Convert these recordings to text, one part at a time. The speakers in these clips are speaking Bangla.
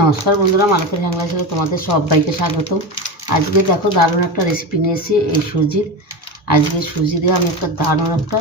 নমস্কার বন্ধুরা, মালকের বাংলা চ্যানেলে তোমাদের সবাইকে স্বাগত। আজকে দেখো দারুণ একটা রেসিপি নিয়েছি এই সুজির। আজকে সুজি দিয়ে আমি একটা দারুণ একটা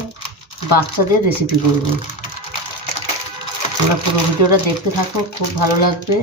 বাচ্চাদের রেসিপি করব। তোমরা পুরো ভিডিওটা দেখতে থাকো, খুব ভালো লাগবে।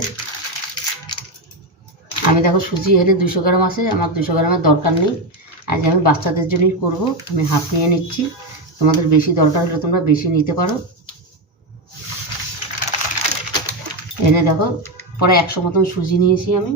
আমি দেখো সুজি এনে 200 গ্রাম আছে, আমার 200 গ্রামের দরকার নেই। আজ আমি বাচ্চাদের জন্যই করব। আমি হাফ নিয়ে নিচ্ছি, তোমাদের বেশি দরকার হলে তোমরা বেশি নিতে পারো। এনে দেখো পরে 100 মতন সুজি নিয়েছি আমি,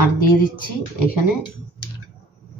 আর দিয়ে দিচ্ছি এখানে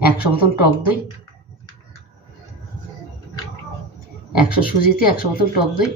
100 মতন টক দই। 100 সুজিতে 100 মতন টক দই,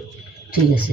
ঠিক আছে।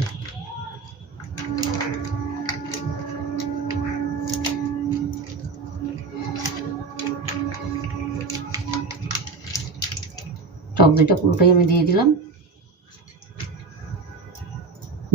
টক দইটা পুরোটাই আমি দিয়ে দিলাম।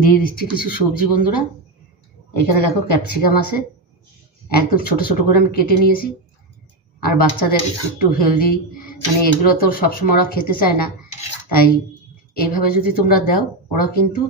দিয়ে দিচ্ছি কিছু সবজি বন্ধুরা। এখানে দেখো ক্যাপসিকাম আছে, একদম ছোট ছোট করে আমি কেটে নিয়েছি। আর বাচ্চাদের একটু হেলদি, মানে এগুলো তো সবসময় ওরা খেতে চায় না, তাই এইভাবে যদি তোমরা দাও ওরা কিন্তু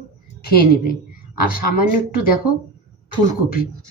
খেয়ে নেবে। আর সামান্য একটু দেখো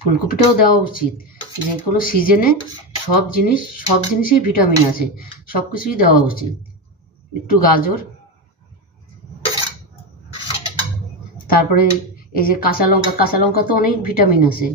ফুলকপিটাও দেওয়া উচিত। যে কোনো সিজনে সব জিনিসেই ভিটামিন আছে, সব কিছুই দেওয়া উচিত। একটু গাজর, তারপরে এই যে কাঁচা লঙ্কা তো অনেক ভিটামিন আছে।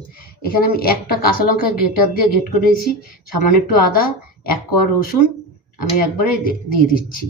এখানে আমি একটা কাঁচা লঙ্কা গ্রেটার দিয়ে গ্রেট করে দিয়েছি, সামান্য একটু আদা, 1 কোয়া রসুন আমি একবারে দিয়ে দিচ্ছি।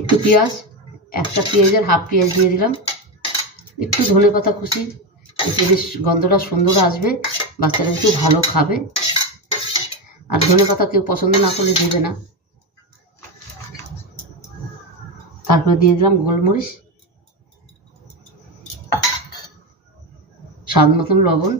একটু পেঁয়াজ, একটা পেঁয়াজের হাফ পেঁয়াজ দিয়ে দিলাম। একটু ধনে পাতা কুচি, এতে বেশ গন্ধটা সুন্দর আসবে, বাচ্চারা একটু ভালো খাবে। আর ধনে পাতা কেউ পছন্দ না করলে দেবে না। তারপরে দিয়ে দিলাম গোলমরিচ, স্বাদ মতন লবণ।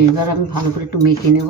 এইবার আমি ভালো করে একটু মেখে নেব।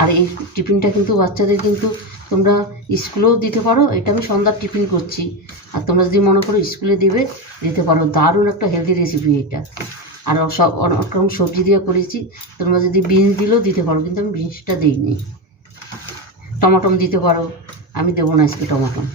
আর এই টিফিনটা কিন্তু বাচ্চাদের কিন্তু তোমরা স্কুলেও দিতে পারো। এটা আমি সন্ধ্যার টিফিন করছি, আর তোমরা যদি মনে করো স্কুলে দিতে পারো। দারুণ একটা হেলদি রেসিপি এটা। আর সব অনেক রকম সবজি দিয়ে করেছি, তোমরা যদি বিনস দিলেও দিতে পারো, কিন্তু আমি বিনসটা দিইনি। টমাটম দিতে পারো, আমি দেবো না আজকে টমাটম।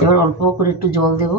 এবার অল্প করে একটু জল দেব।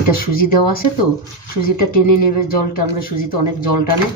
এটা সুজি দেওয়া আছে তো, সুজিটা টেনে নেবে জলটা, আমরা সুজিতে অনেক জল টানে।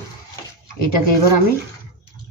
এটাকে এবার আমি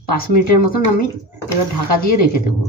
5 মিনিটের মতন আমি এবার ঢাকা দিয়ে রেখে দেবো।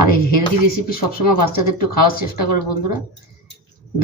আর এই হেলদি রেসিপি সবসময় বাচ্চাদের একটু খাওয়ার চেষ্টা করে বন্ধুরা।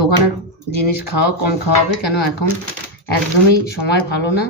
দোকানের জিনিস কম খাওয়াবে, কেন এখন একদমই সময় ভালো না,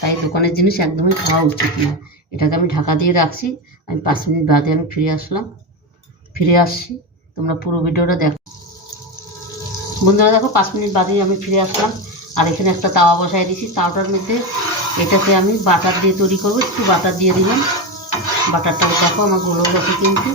তাই দোকানের জিনিস একদমই খাওয়া উচিত না। এটাকে আমি ঢাকা দিয়ে রাখছি। আমি 5 মিনিট বাদে আমি ফিরে আসছি। তোমরা পুরো ভিডিওটা দেখো বন্ধুরা। দেখো 5 মিনিট বাদেই আমি ফিরে আসলাম। আর এখানে একটা তাওয়া বসাই দিয়েছি। তাওয়াটার মধ্যে এটাকে আমি বাটার দিয়ে তৈরি করবো। একটু বাটার দিয়ে দিলাম। বাটারটা দেখো আমার গোলক গেছে কিন্তু।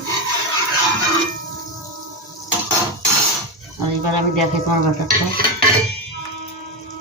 আর এবার আমি দেখাই তোমার বাটারটা।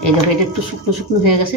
এই দেখো এটা একটু শুকনো হয়ে গেছে।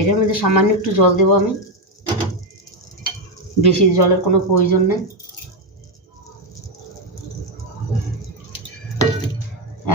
এটার মধ্যে সামান্য একটু জল দেবো আমি, বেশি জলের কোনো প্রয়োজন নেই।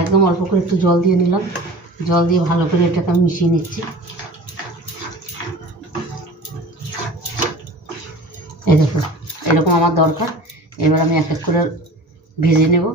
একদম অল্প করে একটু জল দিয়ে নিলাম। জল দিয়ে ভালো করে এটাকে আমি মিশিয়ে নিচ্ছি। এই দেখো এরকম আমার দরকার। এবার আমি এক এক করে ভেজে নেব।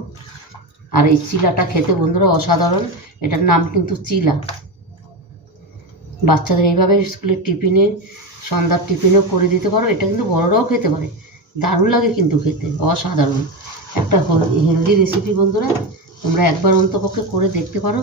আর এই চিলাটা খেতে বন্ধুরা অসাধারণ। এটার নাম কিন্তু চিলা। বাচ্চাদের এইভাবে স্কুলের টিফিনে, সন্ধ্যার টিফিনেও করে দিতে পারো। এটা কিন্তু বড়রাও খেতে পারে, দারুণ লাগে কিন্তু খেতে, অসাধারণ একটা হেলদি রেসিপি বন্ধুরা। তোমরা একবার অন্তপক্ষে করে দেখতে পারো,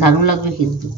দারুণ লাগবে কিন্তু।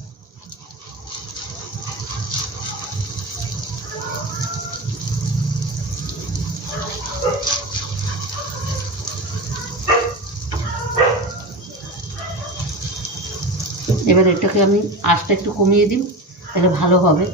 এবার এটাকে আমি আঁচটা একটু কমিয়ে দিই, তাহলে ভালো হবে।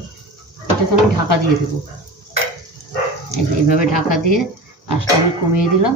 এটাকে আমি ঢাকা দিয়ে দেবো। এইভাবে ঢাকা দিয়ে আঁচটা আমি কমিয়ে দিলাম।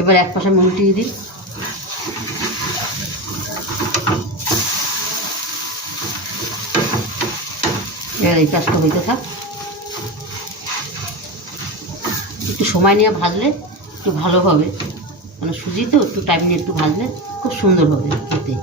এবার এক পাশে উল্টিয়ে দিই। এবার এই কাজটা হইতে থাক। একটু সময় নিয়ে ভাজলে একটু ভালো হবে। মানে সুজি তো একটু টাইম নিয়ে একটু ভাজলে খুব সুন্দর হবে খেতে।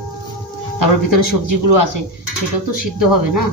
তারপর ভিতরে সবজিগুলো আছে সেটাও তো সিদ্ধ হবে না।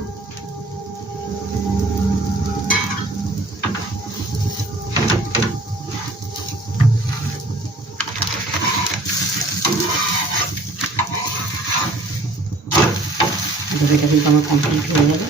এটা কিন্তু আমার কমপ্লিট হয়ে গেল।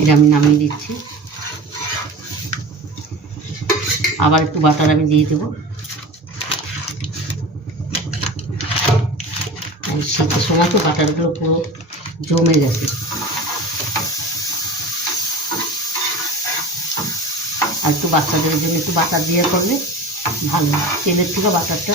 এটা আমি নামিয়ে দিচ্ছি। আবার একটু বাটার আমি দিয়ে দেবো। শীতের সময় তো বাটারগুলো পুরো জমে গেছে। আর একটু বাচ্চাদের জন্য একটু বাটার দিয়ে করলে ভালো, তেলের থেকে বাটারটা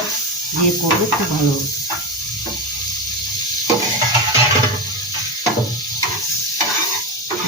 দিয়ে করলে খুব ভালো হবে।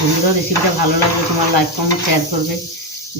বন্ধুরা, রেসিপিটা ভালো লাগলে তোমার লাইক কমেন্ট শেয়ার করবে,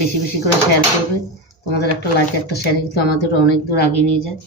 বেশি বেশি করে শেয়ার করবে। তোমাদের একটা লাইক একটা শেয়ার কিন্তু আমাদের অনেক দূর এগিয়ে নিয়ে যায়।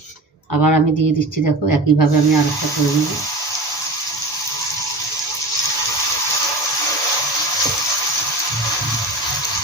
আবার আমি দিয়ে দিচ্ছি, দেখো একইভাবে আমি আরেকটা করে নেব।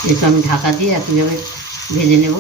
যেহেতু আমি ঢাকা দিয়ে একইভাবে ভেজে নেব।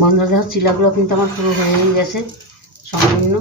বন্ধুরা দেখো, চিলাগুলো কিন্তু আমার পুরো হয়ে গেছে সম্পূর্ণ।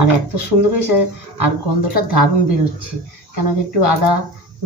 আর এত সুন্দর হয়েছে, আর গন্ধটা দারুণ বেরোচ্ছে, কেন একটু আদা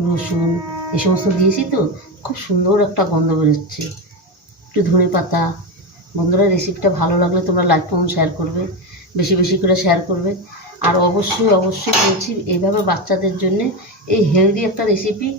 রসুন এই সমস্ত দিয়েছি তো, খুব সুন্দর একটা গন্ধ বেরোচ্ছে। একটু ধনে পাতা। বন্ধুরা, রেসিপিটা ভালো লাগলে তোমরা লাইক কমেন্ট শেয়ার করবে, বেশি বেশি করে শেয়ার করবে। আর অবশ্যই অবশ্যই বলছি, এইভাবে বাচ্চাদের জন্যে এই হেলদি একটা রেসিপি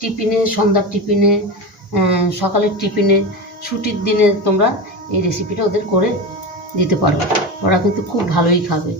টিফিনে, সন্ধ্যার টিফিনে, সকালের টিফিনে, ছুটির দিনে তোমরা এই রেসিপিটা ওদের করে দিতে পারো। ওরা কিন্তু খুব ভালোই খাবে।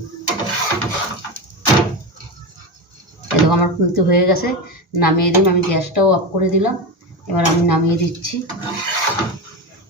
এরকম আমার কিন্তু হয়ে গেছে, নামিয়ে দিন। আমি গ্যাসটাও অফ করে দিলাম, এবার আমি নামিয়ে দিচ্ছি।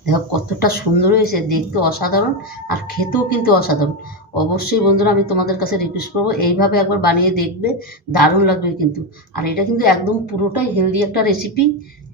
দেখো কতটা সুন্দর হয়েছে, দেখতে অসাধারণ আর খেতেও কিন্তু অসাধারণ। অবশ্যই বন্ধুরা, আমি তোমাদের কাছে রিকোয়েস্ট করবো এইভাবে একবার বানিয়ে দেখবে, দারুণ লাগবে কিন্তু। আর এটা কিন্তু একদম পুরোটাই হেলদি একটা রেসিপি,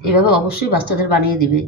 এইভাবে অবশ্যই বাচ্চাদের বানিয়ে দিবে।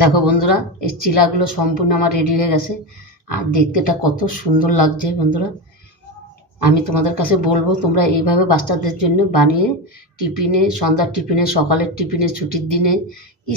দেখো বন্ধুরা, এই চিলাগুলো সম্পূর্ণ আমার রেডি হয়ে গেছে, আর দেখতেটা কত সুন্দর লাগছে। বন্ধুরা, আমি তোমাদের কাছে বলবো তোমরা এইভাবে বাচ্চাদের জন্য বানিয়ে টিফিনে, সন্ধ্যার টিফিনে, সকালের টিফিনে, ছুটির দিনে,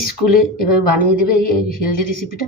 স্কুলে এভাবে বানিয়ে দেবে। এই হেলদি রেসিপিটা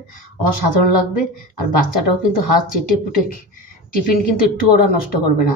অসাধারণ লাগবে। আর বাচ্চাটাও কিন্তু হাত চেটে পুটে টিফিন কিন্তু একটু ওরা নষ্ট করবে না।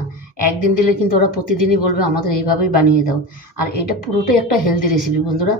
একদিন দিলে কিন্তু ওরা প্রতিদিনই বলবে আমাদের এইভাবেই বানিয়ে দাও। আর এটা পুরোটাই একটা হেলদি রেসিপি বন্ধুরা।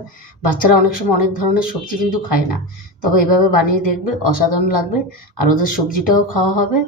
বাচ্চারা অনেক সময় অনেক ধরনের সবজি কিন্তু খায় না, তবে এইভাবে বানিয়ে দেখবে, অসাধারণ লাগবে। আর ওদের সবজিটাও খাওয়া হবে,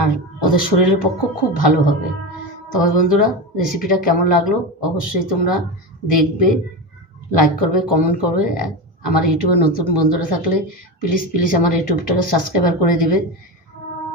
আর ওদের শরীরের পক্ষে খুব ভালো হবে। তবে বন্ধুরা, রেসিপিটা কেমন লাগলো অবশ্যই তোমরা দেখবে, লাইক করবে, কমেন্ট করবে। আমার ইউটিউবে নতুন বন্ধুরা থাকলে প্লিজ প্লিজ আমার ইউটিউবটাকে সাবস্ক্রাইব করে দিবে।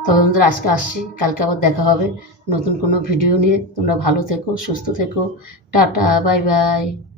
তবে বন্ধুরা, আজকে আসছি, কালকে আবার দেখা হবে নতুন কোনো ভিডিও নিয়ে। তোমরা ভালো থেকো, সুস্থ থেকো, টাটা, বাই বাই।